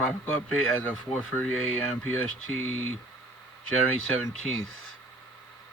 tropical update as of 4:30 a.m. PST, January 17th.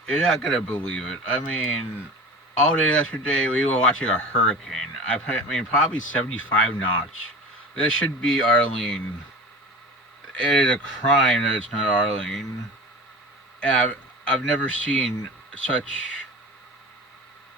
You're not gonna believe it. I mean, all day yesterday we were watching a hurricane. I mean, probably 75 knots. This should be Arlene. It is a crime that it's not Arlene. And I've never seen such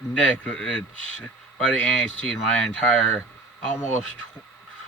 it's by the NHC in my entire almost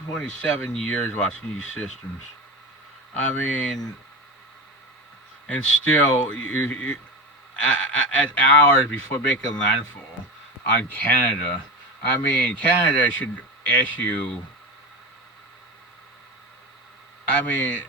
27 years watching these systems. I mean, and still, at hours before making landfall on Canada, I mean, Canada should issue. I mean,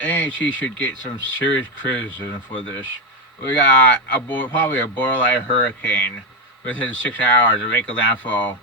NHC should get some serious criticism for this. We got probably a borderline hurricane within 6 hours of making landfall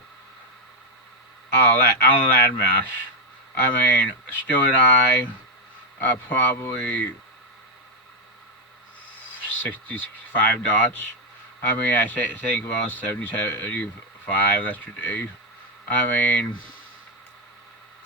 on a landmass. I mean, Stu and I probably 65 dots. I mean, I think about 70, 75 yesterday. I mean,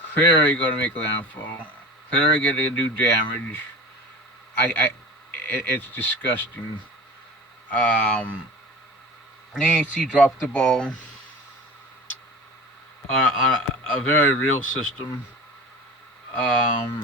clearly going to make landfall. Clearly going to do damage. It's disgusting. Nancy dropped the ball on a very real system. Yeah,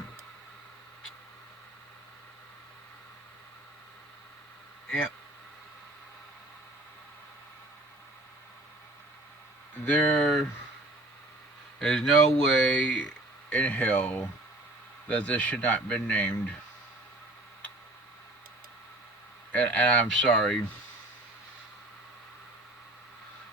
there is no way in hell that this should not be named. And I'm sorry.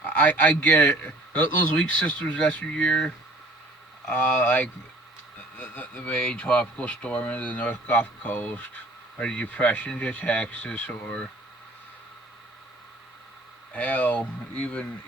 I get it. Those weak systems yesteryear, like the main tropical storm in the North Gulf Coast, or the depression to Texas, or hell, even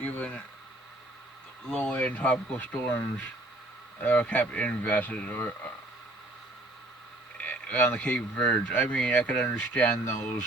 low end tropical storms that are kept in vessels or on the Cape Verdes. I mean, I could understand those,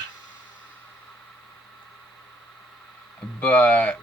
but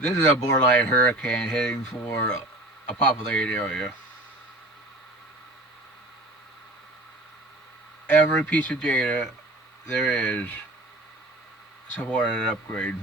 this is a borderline hurricane heading for a populated area. Every piece of data there is supported an upgrade.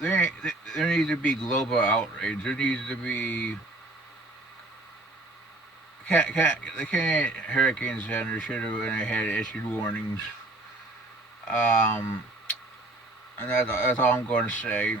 There needs to be global outrage. There needs to be. The Canadian Hurricane Center should have went ahead and issued warnings. And that's all I'm going to say.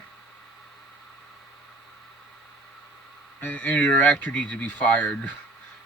And the director needs to be fired.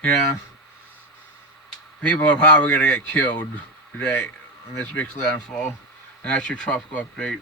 You know, people are probably going to get killed today when this big landfall. And that's your tropical update.